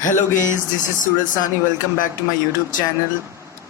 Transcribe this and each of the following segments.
Hello guys, this is Suraj Sani. Welcome back to my YouTube channel.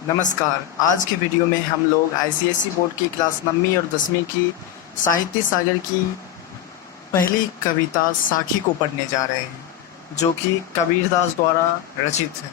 नमस्कार। आज के video में हम लोग आईसीएसई बोर्ड की क्लास 9वीं और 10वीं की साहित्य सागर की पहली कविता साखी को पढ़ने जा रहे हैं, जो कि कबीरदास द्वारा रचित है।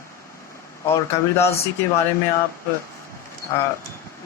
और कबीरदास जी के बारे में आप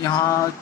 यहाँ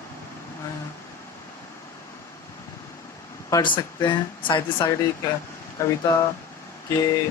पढ़ सकते हैं। साहित्य सागर एक कविता के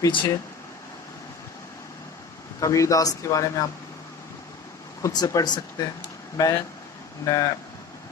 पीछे कबीरदास के बारे में आप खुद से पढ़ सकते हैं।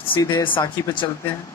सीधे साखी पे चलते हैं।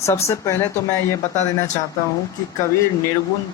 सबसे पहले तो मैं ये बता देना चाहता हूँ कि कबीर निर्गुण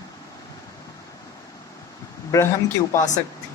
ब्रह्म की उपासक थी,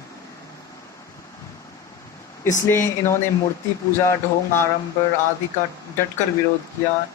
इसलिए इन्होंने मूर्ति पूजा, ढोंग, आडंबर आदि का डटकर विरोध किया।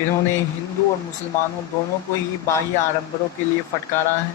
इन्होंने हिंदू और मुसलमानों दोनों को ही बाह्य आडंबरों के लिए फटकारा है।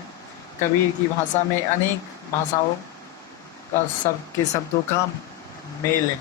कबीर की भाषा में अनेक भाषाओं का शब्दों का मेल है।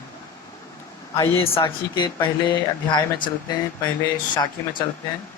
आइए साखी के पहले अध्याय में चलते हैं, पहले साखी में चलते हैं।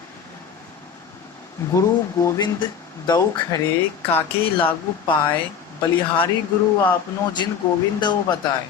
गुरु गोविंद दऊ खरे काके लागू पाए, बलिहारी गुरु आपनो जिन गोविंद हो बताए।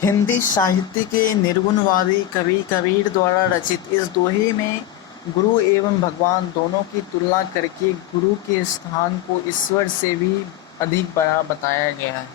हिंदी साहित्य के निर्गुणवादी कवि कबीर द्वारा रचित इस दोहे में गुरु एवं भगवान दोनों की तुलना करके गुरु के स्थान को ईश्वर से भी अधिक बड़ा बताया गया है।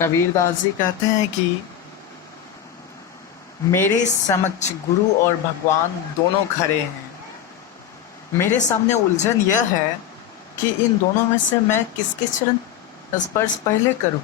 कबीरदास जी कहते हैं कि मेरे समक्ष गुरु और भगवान दोनों खड़े हैं। मेरे सामने उलझन यह है कि इन दोनों में से मैं किसके चरण स्पर्श पहले करूं।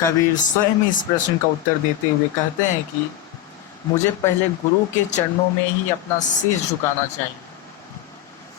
कबीर स्वयं इस प्रश्न का उत्तर देते हुए कहते हैं कि मुझे पहले गुरु के चरणों में ही अपना शीश झुकाना चाहिए,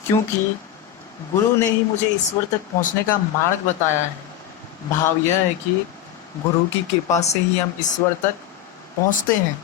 क्योंकि गुरु ने ही मुझे ईश्वर तक पहुंचने का मार्ग बताया है। भाव यह है कि गुरु की कृपा से ही हम ईश्वर तक पहुंचते हैं,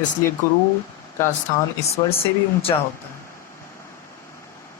इसलिए गुरु का स्थान ईश्वर से भी ऊंचा होता है।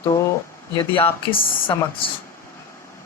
तो यदि आपके समक्ष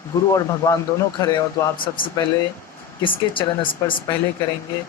गुरु और भगवान दोनों खड़े हो तो आप सबसे पहले किसके चरण स्पर्श पहले करेंगे?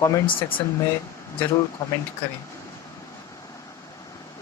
कमेंट सेक्शन में ज़रूर कमेंट करें।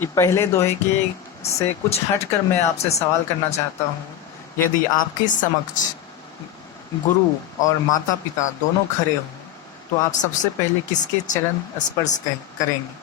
ये पहले दोहे के से कुछ हटकर मैं आपसे सवाल करना चाहता हूँ। यदि आपके समक्ष गुरु और माता पिता दोनों खड़े हों तो आप सबसे पहले किसके चरण स्पर्श करेंगे?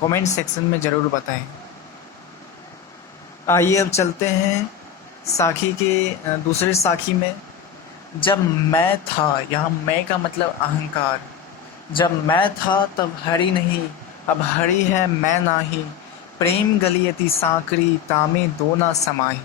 कमेंट सेक्शन में ज़रूर बताएं। आइए अब चलते हैं साखी के दूसरे साखी में। जब मैं था, यहाँ मैं का मतलब अहंकार। जब मैं था तब हरि नहीं, अब हरि है मैं नाही। प्रेम गलियति सांकरी, तामे दो ना समाही।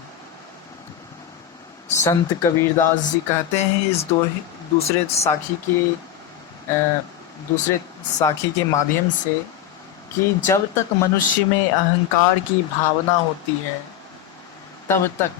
संत कबीरदास जी कहते हैं इस दूसरे साखी के माध्यम से कि जब तक मनुष्य में अहंकार की भावना होती है तब तक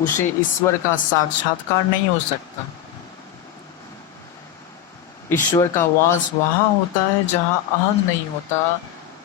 उसे ईश्वर का साक्षात्कार नहीं हो सकता। ईश्वर का वास वहाँ होता है जहाँ अहंग नहीं होता,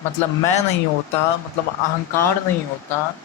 मतलब मैं नहीं होता, मतलब अहंकार नहीं होता।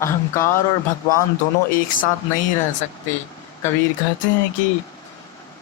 अहंकार और भगवान दोनों एक साथ नहीं रह सकते। कबीर कहते हैं कि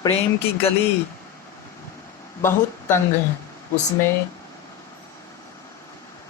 प्रेम की गली बहुत तंग है, उसमें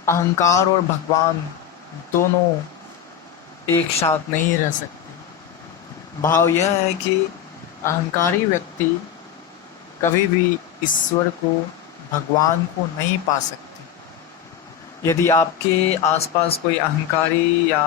अहंकार और भगवान दोनों एक साथ नहीं रह सकते। भाव यह है कि अहंकारी व्यक्ति कभी भी ईश्वर को, भगवान को नहीं पा सकते। यदि आपके आसपास कोई अहंकारी या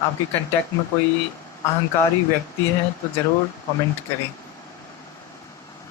आपके कांटेक्ट में कोई अहंकारी व्यक्ति है तो ज़रूर कमेंट करें।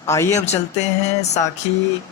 आइए अब चलते हैं साखी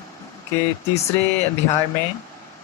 के तीसरे अध्याय में,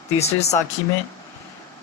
तीसरे साखी में।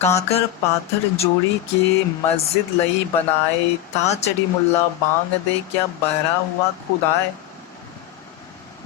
काकर पाथर जोड़ी के मस्जिद लई बनाए, ता चढ़ी मुल्ला बांग दे क्या बहरा हुआ खुदाए।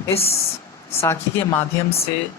इस साखी के माध्यम से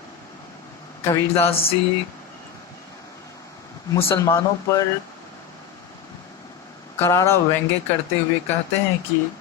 कबीरदास जी मुसलमानों पर करारा व्यंग्य करते हुए कहते हैं कि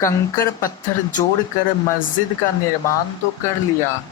कंकड़ पत्थर जोड़कर मस्जिद का निर्माण तो कर लिया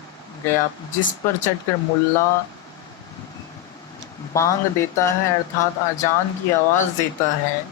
गया, जिस पर चढ़कर मुल्ला बांग देता है अर्थात अजान की आवाज़ देता है।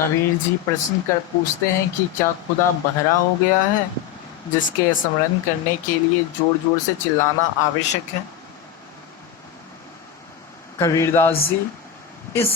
कबीर जी प्रश्न कर पूछते हैं कि क्या खुदा बहरा हो गया है जिसके स्मरण करने के लिए जोर जोर से चिल्लाना आवश्यक है। कबीरदास जी इस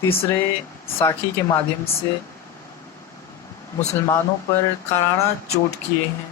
तीसरे साखी के माध्यम से मुसलमानों पर करारा चोट किए हैं,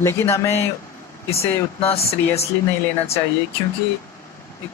लेकिन हमें इसे उतना सीरियसली नहीं लेना चाहिए, क्योंकि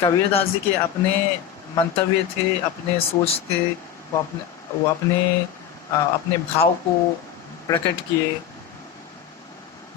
कबीरदास जी के अपने मंतव्य थे, अपने सोच थे। वो अपने भाव को प्रकट किए।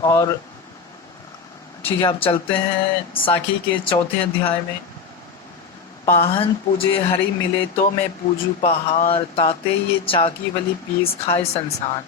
और ठीक है, अब चलते हैं साखी के चौथे अध्याय में। पाहन पूजे हरि मिले तो मैं पूजू पहाड़, ताते ये चाकी वाली पीस खाए संसार।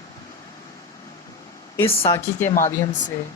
इस साखी के माध्यम से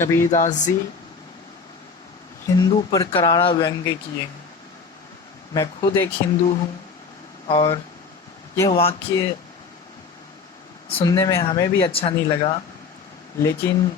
कबीरदास जी हिंदू पर करारा व्यंग्य किए हैं। मैं खुद एक हिंदू हूँ और यह वाक्य सुनने में हमें भी अच्छा नहीं लगा, लेकिन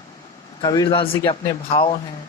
कबीरदास जी के अपने भाव हैं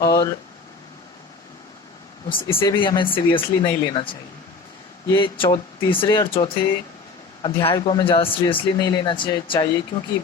और इसे भी हमें सीरियसली नहीं लेना चाहिए। ये तीसरे और चौथे अध्याय को हमें ज़्यादा सीरियसली नहीं लेना चाहिए, क्योंकि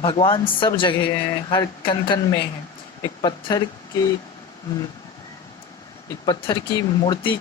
भगवान सब जगह हैं, हर कण कण में हैं। एक पत्थर की मूर्ति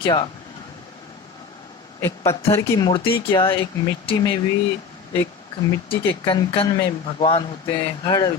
क्या, एक मिट्टी में भी, एक मिट्टी के कण कण में भगवान होते हैं। हर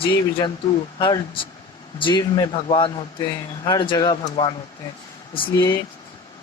जीव जंतु, हर जीव में भगवान होते हैं, हर जगह भगवान होते हैं। इसलिए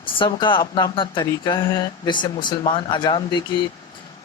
सबका अपना अपना तरीका है। जैसे मुसलमान अजान दे के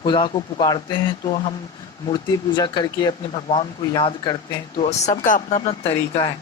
खुदा को पुकारते हैं, तो हम मूर्ति पूजा करके अपने भगवान को याद करते हैं। तो सबका अपना अपना तरीका है।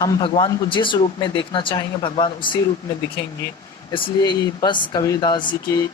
हम भगवान को जिस रूप में देखना चाहेंगे, भगवान उसी रूप में दिखेंगे। इसलिए ये बस कबीरदास जी के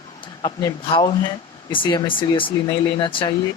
अपने भाव हैं, इसे हमें सीरियसली नहीं लेना चाहिए,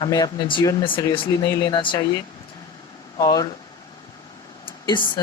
हमें अपने जीवन में सीरियसली नहीं लेना चाहिए। और इस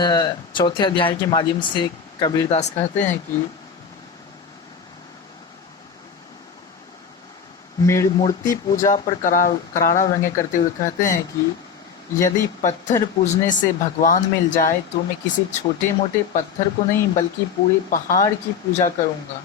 चौथे अध्याय के माध्यम से कबीरदास कहते हैं कि मूर्ति पूजा पर करारा व्यंग्य करते हुए कहते हैं कि यदि पत्थर पूजने से भगवान मिल जाए तो मैं किसी छोटे मोटे पत्थर को नहीं बल्कि पूरे पहाड़ की पूजा करूंगा।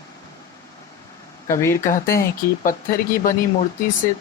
कबीर कहते हैं कि पत्थर की बनी मूर्ति से,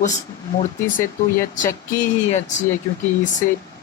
उस मूर्ति से तो यह चक्की ही अच्छी है, क्योंकि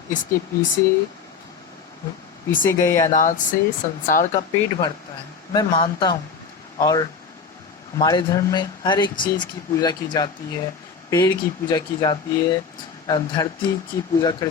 इसके पीसे गए अनाज से संसार का पेट भरता है। मैं मानता हूँ, और हमारे धर्म में हर एक चीज़ की पूजा की जाती है। पेड़ की पूजा की जाती है, धरती की पूजा की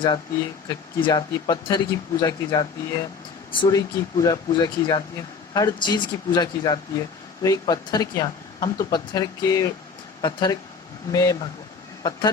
जाती है, पत्थर की पूजा की जाती है, सूर्य की पूजा की जाती है, हर चीज़ की पूजा की जाती है। तो एक पत्थर क्या, हम तो पत्थर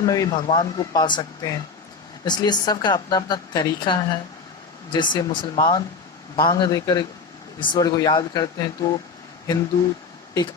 में भी भगवान को पा सकते हैं। इसलिए सबका अपना अपना तरीका है। जैसे मुसलमान भांग देकर ईश्वर को याद करते हैं, तो हिंदू एक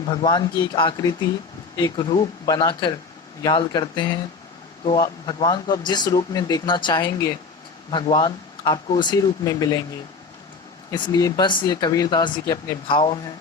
भगवान की एक आकृति, एक रूप बनाकर याद करते हैं। तो आप भगवान को आप जिस रूप में देखना चाहेंगे, भगवान आपको उसी रूप में मिलेंगे। इसलिए बस ये कबीरदास जी के अपने भाव हैं,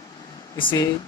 इसे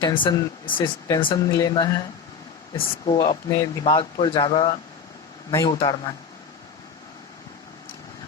टेंशन नहीं लेना है, इसको अपने दिमाग पर ज़्यादा नहीं उतारना है।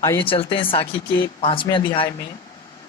आइए चलते हैं साखी के 5वें अध्याय में।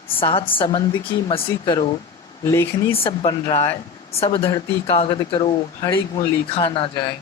7 समंद की मसी करो, लेखनी सब बन रहा है, सब धरती कागज करो, हरि गुण लिखा ना जाए।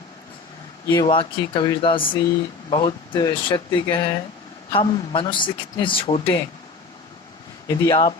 ये वाक्य कबीरदास जी बहुत सत्य के हैं। हम मनुष्य कितने छोटे हैं। यदि आप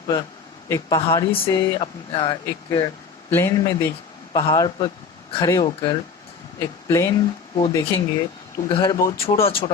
एक पहाड़ी से एक प्लेन में पहाड़ पर खड़े होकर एक प्लेन को देखेंगे, तो घर बहुत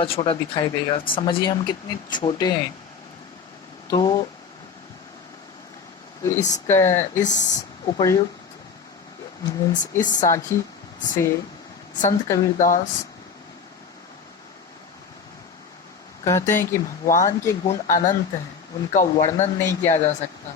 छोटा दिखाई देगा। समझिए हम कितने छोटे हैं। तो इस उपर्युक्त इस साखी से संत कबीरदास कहते हैं कि भगवान के गुण अनंत हैं, उनका वर्णन नहीं किया जा सकता।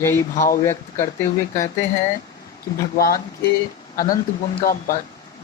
यही भाव व्यक्त करते हुए कहते हैं कि भगवान के अनंत गुण का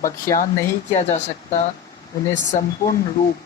बख्यान नहीं किया जा सकता, उन्हें संपूर्ण रूप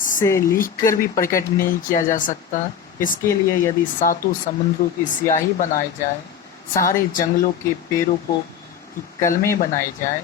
से लिखकर भी प्रकट नहीं किया जा सकता। इसके लिए यदि 7 समुद्रों की स्याही बनाई जाए, सारे जंगलों के पेड़ों की कलमें बनाई जाए,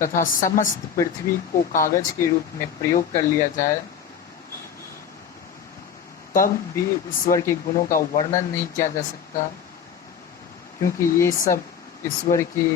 तथा समस्त पृथ्वी को कागज के रूप में प्रयोग कर लिया जाए, तब भी ईश्वर के गुणों का वर्णन नहीं किया जा सकता, क्योंकि ये सब ईश्वर के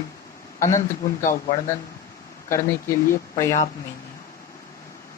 अनंत गुण का वर्णन करने के लिए पर्याप्त नहीं है।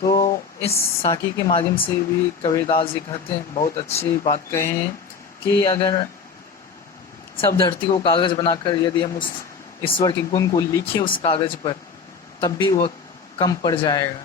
तो इस साखी के माध्यम से भी कबीरदास जी कहते हैं, बहुत अच्छी बात कहे हैं कि अगर सब धरती को कागज बनाकर यदि हम उस ईश्वर के गुण को लिखें उस कागज पर, तब भी वह कम पड़ जाएगा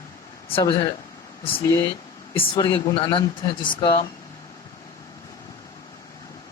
इसलिए ईश्वर के गुण अनंत हैं, जिसका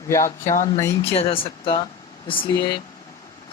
व्याख्यान नहीं किया जा सकता। इसलिए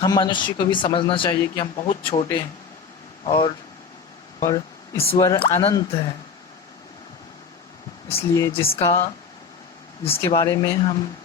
हम मनुष्य को भी समझना चाहिए कि हम बहुत छोटे हैं और ईश्वर अनंत है, इसलिए जिसके बारे में हम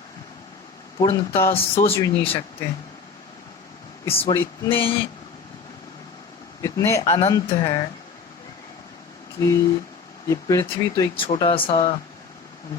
पूर्णतः सोच भी नहीं सकते हैं। ईश्वर इतने अनंत है कि ये पृथ्वी तो एक छोटा सा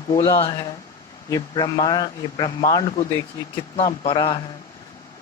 गोला है, ये ब्रह्मांड को देखिए कितना बड़ा है,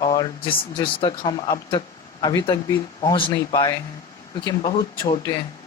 और जिस तक हम अभी तक भी पहुंच नहीं पाए हैं, क्योंकि हम बहुत छोटे हैं।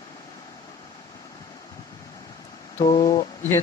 तो ये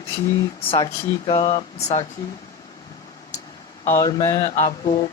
थी साखी, और मैं आपको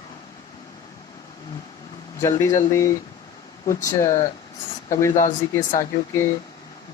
जल्दी कुछ कबीरदास जी के साखियों के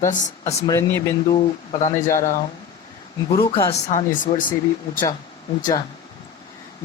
10 स्मरणीय बिंदु बताने जा रहा हूँ। गुरु का स्थान ईश्वर से भी ऊंचा है।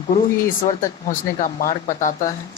गुरु ही ईश्वर तक पहुँचने का मार्ग बताता है।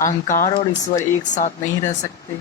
अहंकार और ईश्वर एक साथ नहीं रह सकते।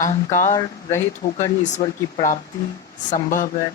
अहंकार रहित होकर ही ईश्वर की प्राप्ति संभव है।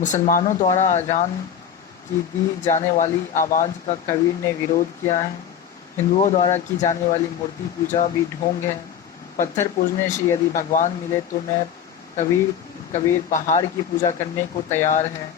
मुसलमानों द्वारा अजान की दी जाने वाली आवाज़ का कबीर ने विरोध किया है। हिंदुओं द्वारा की जाने वाली मूर्ति पूजा भी ढोंग है। पत्थर पूजने से यदि भगवान मिले तो मैं कबीर पहाड़ की पूजा करने को तैयार है।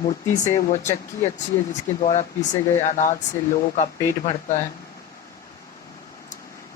मूर्ति से वह चक्की अच्छी है जिसके द्वारा पीसे गए अनाज से लोगों का पेट भरता है।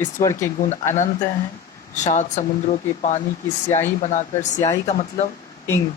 ईश्वर के गुण अनंत हैं। 7 समुद्रों के पानी की स्याही बनाकर, स्याही का मतलब इंक,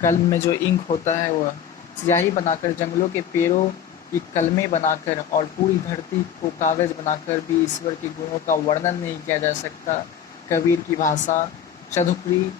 कलम में जो इंक होता है वह स्याही बनाकर, जंगलों के पेड़ों की कलमें बनाकर और पूरी धरती को कागज बनाकर भी ईश्वर के गुणों का वर्णन नहीं किया जा सकता। कबीर की भाषा चतुक्री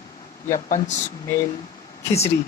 या पंचमेल खिचड़ी।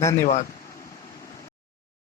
धन्यवाद।